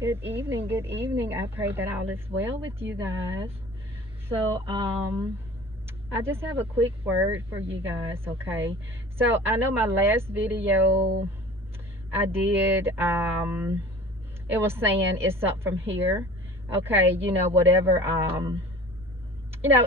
Good evening, good evening. I pray that all is well with you guys. So, I just have a quick word for you guys, okay? So, I know my last video I did, it was saying it's up from here, okay? Whatever, you know,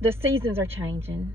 the seasons are changing.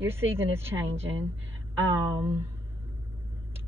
Your season is changing. Um,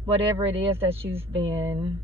Whatever it is that you've been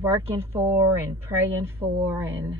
working for and praying for and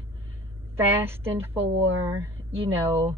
fasting for, now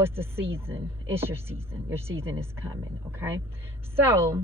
it's the season. It's your season. Your season is coming, okay? So,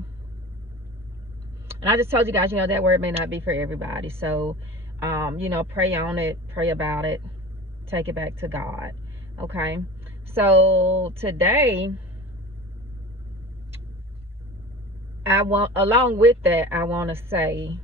and I just told you guys, that word may not be for everybody. So, pray on it, pray about it, take it back to God, okay? So, today, along with that, I want to say,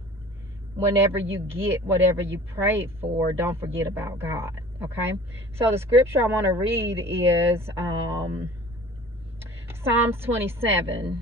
whenever you get whatever you prayed for, don't forget about God, okay? So the scripture I want to read is Psalms 27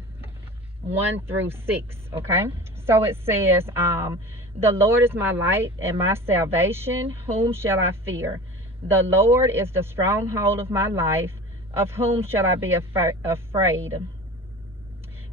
1 through 6, okay? So it says, the Lord is my light and my salvation. Whom shall I fear? The Lord is the stronghold of my life. Of whom shall I be afraid?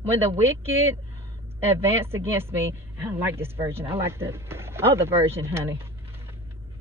When the wicked advance against me. I don't like this version. I like the other version, honey.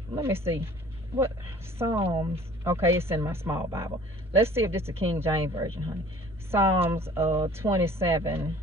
Let me see. What? Psalms. Okay, it's in my small Bible. Let's see if this is the King James version, honey. Psalms 27.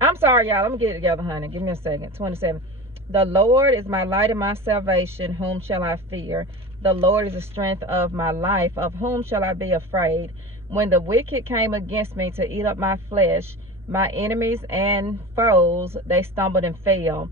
I'm sorry, y'all. Let me get it together, honey. Give me a second. 27. The Lord is my light and my salvation. Whom shall I fear? The Lord is the strength of my life. Of whom shall I be afraid? When the wicked came against me to eat up my flesh, my enemies and foes, they stumbled and fell.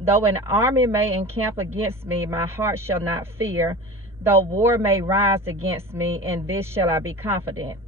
Though an army may encamp against me, my heart shall not fear. Though war may rise against me, in this shall I be confident.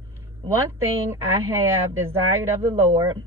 One thing I have desired of the Lord,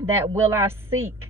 that will I seek,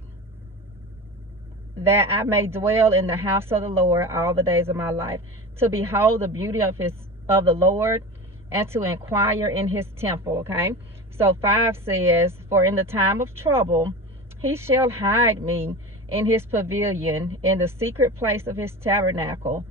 that I may dwell in the house of the Lord all the days of my life, to behold the beauty of the Lord, and to inquire in his temple, okay? So 5 says, for in the time of trouble, he shall hide me in his pavilion, in the secret place of his tabernacle.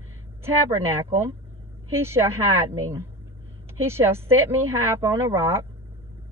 He shall hide me. He shall set me high upon a rock,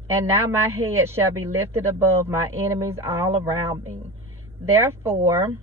and now my head shall be lifted above my enemies all around me. Therefore,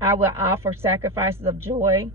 I will offer sacrifices of joy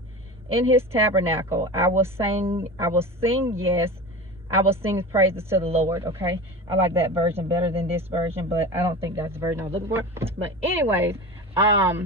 in his tabernacle. I will sing, yes, I will sing praises to the Lord, okay? I like that version better than this version, but I don't think that's the version I was looking for. But anyways, I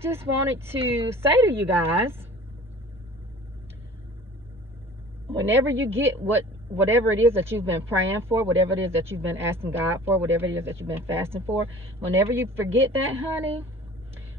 just wanted to say to you guys, whenever you get whatever it is that you've been praying for, whatever it is that you've been asking God for, whatever it is that you've been fasting for, whenever you forget that, honey,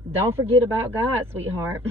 don't forget about God, sweetheart.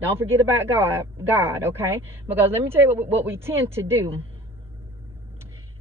Don't forget about God, okay? Because let me tell you what we tend to do.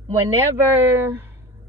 Whenever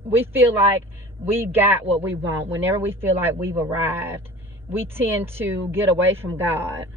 we feel like we got what we want, whenever we feel like we've arrived, we tend to get away from God.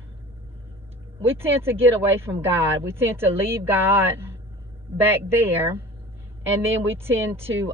We tend to get away from God. We tend to leave God back there, and then we tend to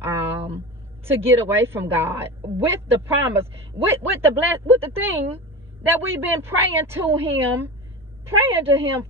get away from God with the promise, with the thing that we've been praying to him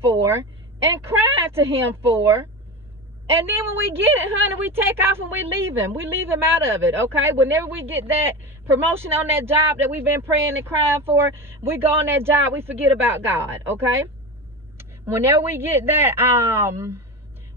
for, and crying to him for. And then when we get it, honey, we take off and we leave him out of it, okay? Whenever we get that promotion on that job that we've been praying and crying for, we go on that job, we forget about God, okay? Whenever we get that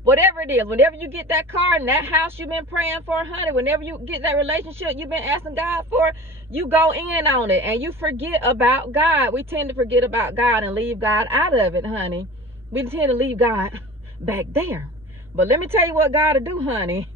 whatever it is, whenever you get that car and that house you've been praying for, honey, whenever you get that relationship you've been asking God for, you go in on it and you forget about God. We tend to forget about God and leave God out of it, honey. We tend to leave God back there. But let me tell you what God will do, honey.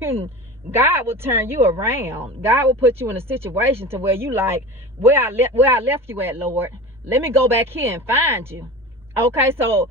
God will turn you around. God will put you in a situation to where you like, where I left you at, Lord. Let me go back here and find you. Okay, so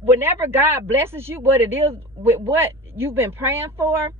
whenever God blesses you, what it is with what you've been praying for,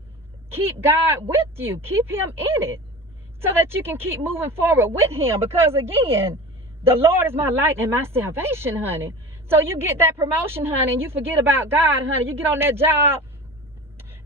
keep God with you. Keep him in it so that you can keep moving forward with him. Because again, the Lord is my light and my salvation, honey. So you get that promotion, honey, and you forget about God, honey. You get on that job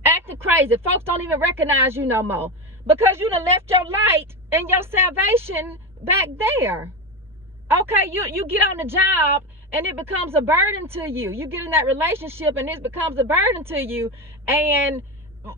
acting crazy. Folks don't even recognize you no more because you done left your light and your salvation back there. Okay, you get on the job and it becomes a burden to you. You get in that relationship and it becomes a burden to you, and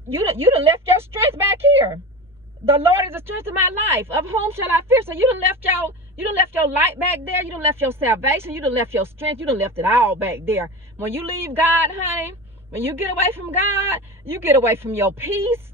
you done left your strength back here. The Lord is the strength of my life. Of whom shall I fear? So you done left your light back there. You done left your salvation. You done left your strength. You done left it all back there. When you leave God, honey, when you get away from God, you get away from your peace.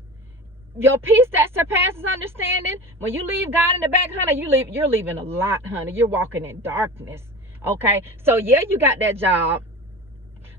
Your peace that surpasses understanding. When you leave God in the back, honey, you're leaving a lot, honey. You're walking in darkness. Okay, so yeah, you got that job,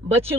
but you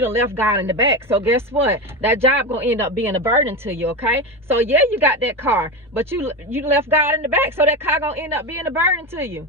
done left God in the back. So guess what? That job gonna end up being a burden to you. Okay, so yeah, you got that car, but you left God in the back, so that car gonna end up being a burden to you.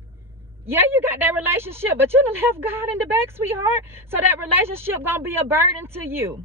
Yeah, you got that relationship, but you done left God in the back, sweetheart, so that relationship gonna be a burden to you.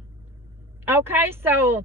Okay, so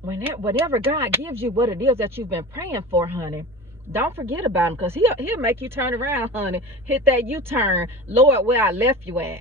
whenever God gives you what it is that you've been praying for, honey, don't forget about him, because he'll make you turn around, honey. Hit that U-turn. Lord, where I left you at.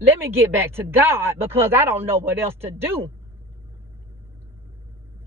Let me get back to God, because I don't know what else to do.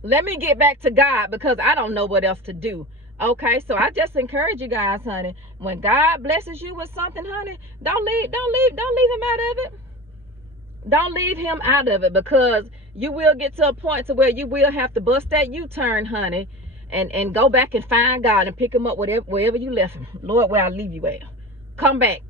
Let me get back to God, because I don't know what else to do. Okay, so I just encourage you guys, honey. When God blesses you with something, honey, don't leave him out of it. Don't leave him out of it, because you will get to a point to where you will have to bust that U-turn, honey, and go back and find God and pick him up wherever you left him. Lord, where I leave you at. Come back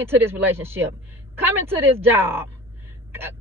into this relationship. Come into this job.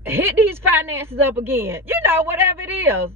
Hit these finances up again. You know, whatever it is,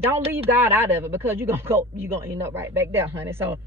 don't leave God out of it, because you're gonna end up right back there, honey. So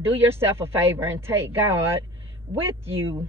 do yourself a favor and take God with you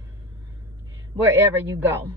wherever you go.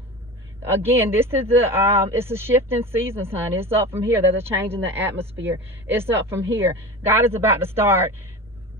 Again, this is it's a shift in seasons, honey. It's up from here. There's a change in the atmosphere. It's up from here. God is about to start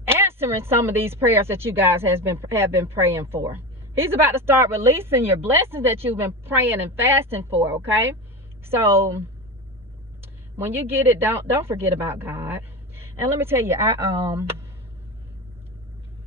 answering some of these prayers that you guys have been praying for. He's about to start releasing your blessings that you've been praying and fasting for. Okay, so when you get it, don't forget about God. And let me tell you, I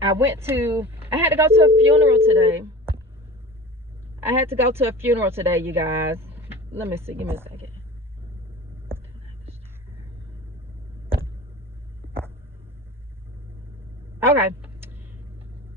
had to go to a funeral today. I had to go to a funeral today, you guys. Let me see. Give me a second. Okay.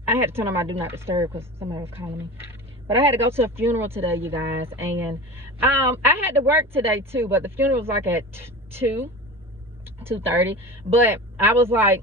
I had to turn on my do not disturb because somebody was calling me. But I had to go to a funeral today, you guys. And I had to work today too, but the funeral was like at 2:30. But I was like,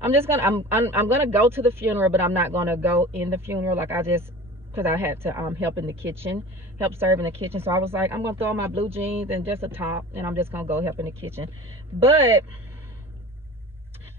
I'm gonna go to the funeral, but I'm not gonna go in the funeral. Like, because I had to help in the kitchen, help serve in the kitchen. So I was like, I'm gonna throw on my blue jeans and just a top, and I'm just gonna go help in the kitchen. But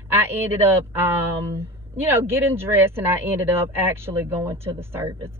I ended up getting dressed, and I ended up actually going to the service.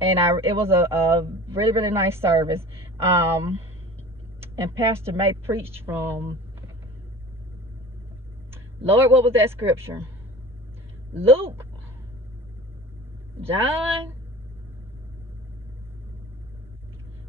And it was a really, really nice service. And Pastor May preached from, Lord, what was that scripture? Luke, John.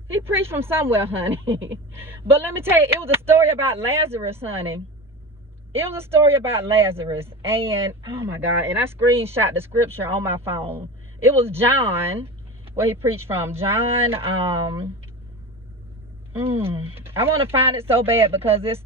He preached from somewhere, honey. But let me tell you, it was a story about Lazarus, honey. It was a story about Lazarus. And, oh my God, and I screenshot the scripture on my phone. It was John, where he preached from. John, I want to find it so bad, because it's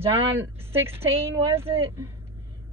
John 16, was it?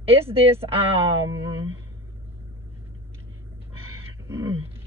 It's this,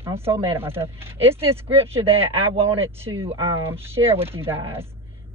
I'm so mad at myself. It's this scripture that I wanted to share with you guys.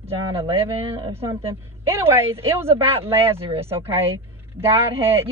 John 11 or something. Anyways, it was about Lazarus, okay? God had,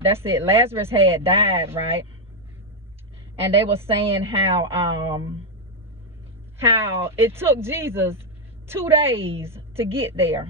that's it. Lazarus had died, right? And they were saying how it took Jesus 2 days to get there.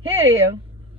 Here it is.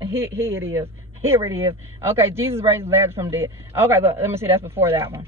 Here it is. Here it is. Okay, Jesus raised Lazarus from dead. Okay, but let me see. That's before that one.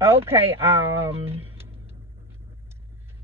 Okay,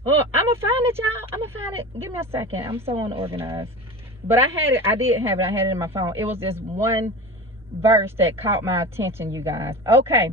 well, I'm gonna find it, y'all. I'm gonna find it. Give me a second. I'm so unorganized. But I had it. I did have it. I had it in my phone. It was this one verse that caught my attention, you guys. Okay.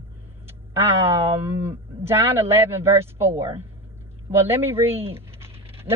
John 11 verse 4. Well, let me read.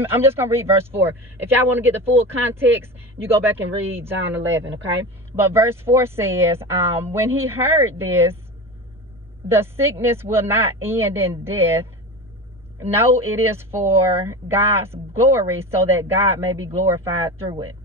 I'm just gonna read verse 4. If y'all want to get the full context, you go back and read John 11, okay? But verse 4 says, when he heard this, the sickness will not end in death, No, it is for God's glory, so that God may be glorified through it.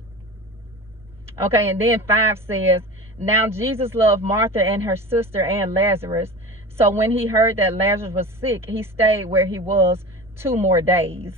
Okay, and then 5 says, now Jesus loved Martha and her sister and Lazarus. So when he heard that Lazarus was sick, he stayed where he was 2 more days.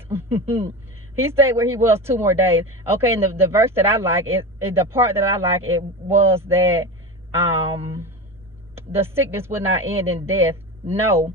He stayed where he was 2 more days. Okay, and the verse that I like, the part that I like, it was that the sickness would not end in death. No,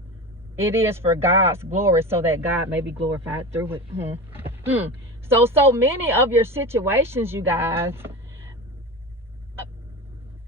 it is for God's glory, so that God may be glorified through it. So many of your situations, you guys,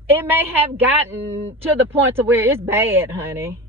it may have gotten to the point to where it's bad, honey.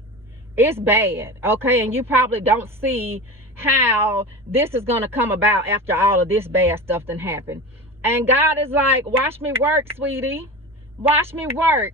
It's bad, okay? And you probably don't see how this is going to come about after all of this bad stuff done happened. And God is like, watch me work, sweetie. Watch me work.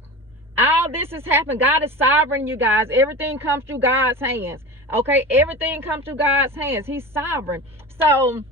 All this has happened. God is sovereign, you guys. Everything comes through God's hands, okay? Everything comes through God's hands. He's sovereign. So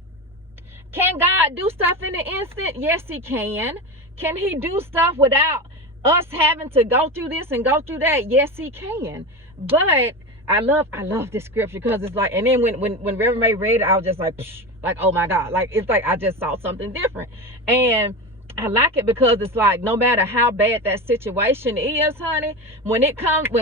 can God do stuff in an instant? Yes, he can. Can he do stuff without us having to go through this and go through that? Yes, he can. But I love this scripture, because it's like, and then when Reverend May read it, I was just like, psh, like, oh my God, like, it's like I just saw something different. And I like it because it's like, no matter how bad that situation is, honey, when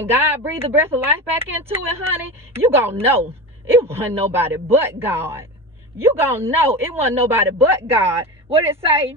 God breathed the breath of life back into it, honey, you gonna know it wasn't nobody but God. You gonna know it wasn't nobody but God. What it say?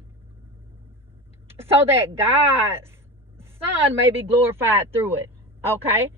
So that God's Son may be glorified through it. Okay?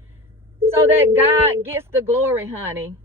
So that God gets the glory, honey.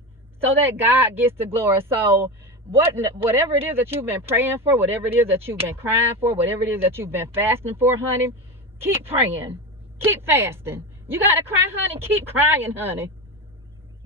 So that God gets the glory. So whatever it is that you've been praying for, whatever it is that you've been crying for, whatever it is that you've been fasting for, honey, keep praying. Keep fasting. You got to cry, honey. Keep crying, honey.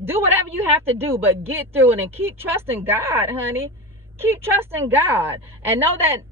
Do whatever you have to do, but get through it, and keep trusting God, honey. Keep trusting God. And know that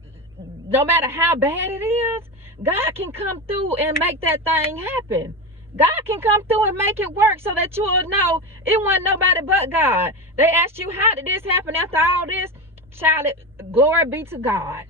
no matter how bad it is, God can come through and make that thing happen. God can come through and make it work, so that you will know it wasn't nobody but God. They asked you, how did this happen after all this? Child, glory be to God.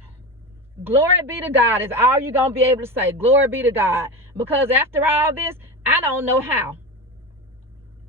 Glory be to God is all you're going to be able to say. Glory be to God. Because after all this, I don't know how.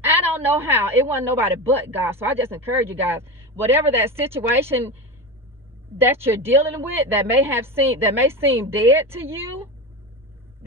I don't know how. It wasn't nobody but God. So I just encourage you guys, whatever that situation that you're dealing with that may seem dead to you,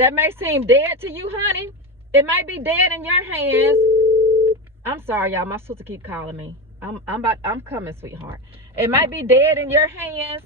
honey, it might be dead in your hands. I'm sorry, y'all. My sister keep calling me. I'm coming, sweetheart. It might be dead in your hands,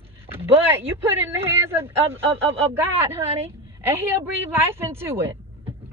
but you put it in the hands of God, honey, and he'll breathe life into it.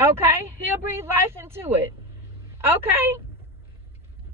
Okay? He'll breathe life into it. Okay?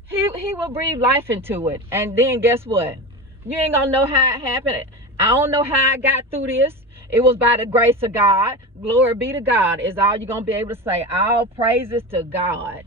He will breathe life into it. And then guess what? You ain't gonna know how it happened. I don't know how I got through this. It was by the grace of God. Glory be to God is all you're gonna be able to say. All praises to God.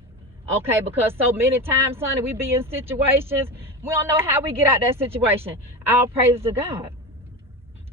Okay, because so many times, honey, we be in situations, we don't know how we get out that situation. All praises to God.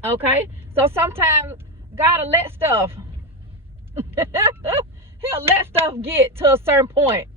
Okay? So sometimes God will let stuff he'll let stuff get to a certain point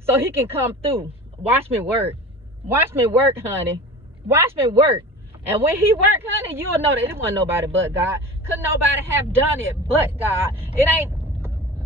so he can come through. Watch me work. Watch me work, honey. Watch me work. And when he work, honey, you'll know that it wasn't nobody but God. Couldn't nobody have done it but God. It ain't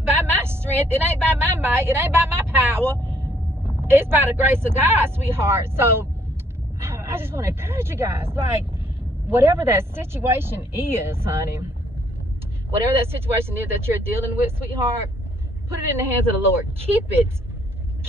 by my strength. It ain't by my might. It ain't by my power. It's by the grace of God, sweetheart. So I just want to encourage you guys, like, whatever that situation is, honey, whatever that situation is that you're dealing with, sweetheart, put it in the hands of the Lord. Keep it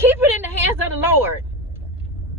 in the hands of the Lord.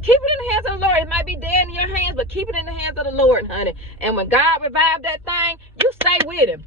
Keep it in the hands of the Lord. It might be dead in your hands, but keep it in the hands of the Lord, honey. And when God revived that thing, you stay with him.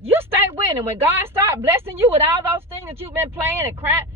You stay with him. When God start blessing you with all those things that you've been praying and crying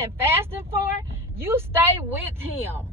and fasting for, you stay with him.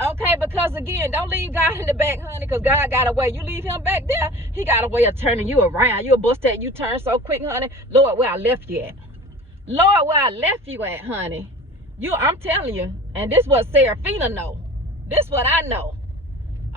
Okay, because again, don't leave God in the back, honey, because God got a way. You leave him back there, he got a way of turning you around. You'll bust that U-turn so quick, honey. Lord, where I left you at? Lord, where I left you at, honey? I'm telling you, and this what Seraphina know. This what I know.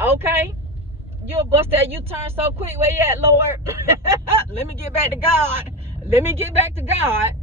Okay? You'll bust that U-turn so quick. Where you at, Lord? Let me get back to God. Let me get back to God.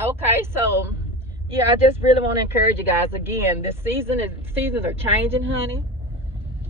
Okay, so yeah, I just really want to encourage you guys. Again, this seasons are changing, honey.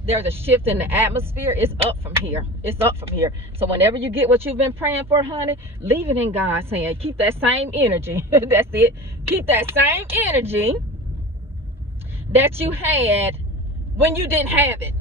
There's a shift in the atmosphere. It's up from here. It's up from here. So whenever you get what you've been praying for, honey, leave it in God's hand. Keep that same energy. That's it. Keep that same energy that you had when you didn't have it.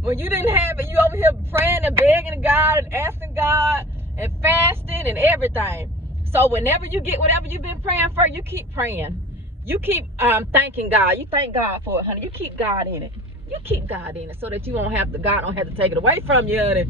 When you didn't have it, you over here praying and begging God and asking God and fasting and everything. So whenever you get whatever you've been praying for, you keep praying. You keep thanking God. You thank God for it, honey. You keep God in it. You keep God in it so that you won't have to, God don't have to take it away from you, honey.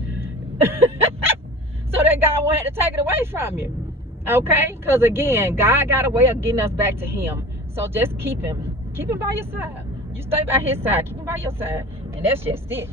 So that God won't have to take it away from you. Okay? Because again, God got a way of getting us back to him. So just keep him. Keep him by your side. You stay by his side. Keep him by your side. And that's just it.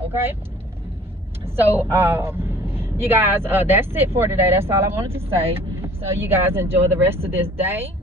Okay? So, you guys, that's it for today. That's all I wanted to say. So you guys enjoy the rest of this day.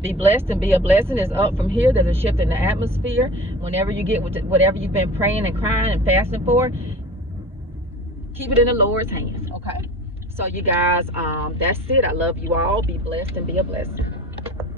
Be blessed and be a blessing. It's up from here. There's a shift in the atmosphere. Whenever you get whatever you've been praying and crying and fasting for, keep it in the Lord's hands. Okay? So you guys, that's it. I love you all. Be blessed and be a blessing.